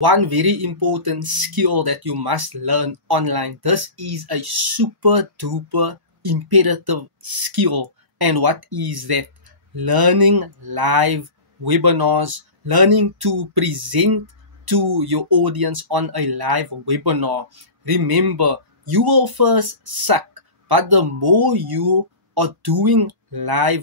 One very important skill that you must learn online. This is a super duper imperative skill. And what is that? Learning live webinars, learning to present to your audience on a live webinar. Remember, you will first suck, but the more you are doing live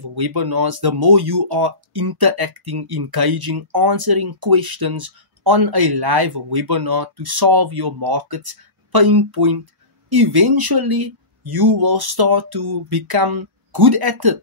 webinars, the more you are interacting, engaging, answering questions on a live webinar to solve your market's pain point, eventually you will start to become good at it.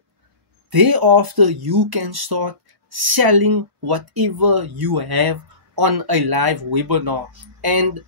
Thereafter, you can start selling whatever you have on a live webinar. And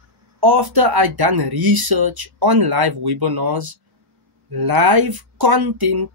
after I done research on live webinars, live content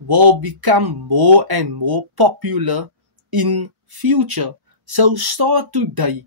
will become more and more popular in future. So start today.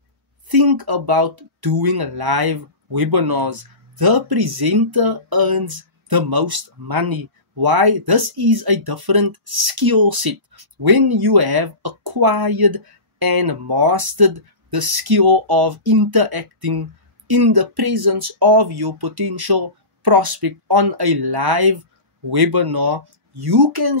Think about doing live webinars. The presenter earns the most money. Why? This is a different skill set. When you have acquired and mastered the skill of interacting in the presence of your potential prospect on a live webinar, you can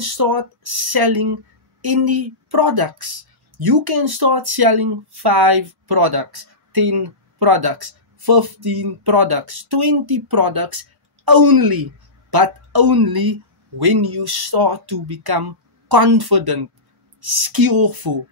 start selling any products. You can start selling 5 products, 10 products, 15 products, 20 products only, but only when you start to become confident, skillful,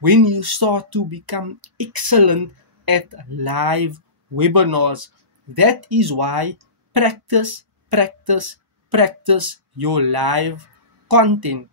when you start to become excellent at live webinars. That is why practice, practice, practice your live content.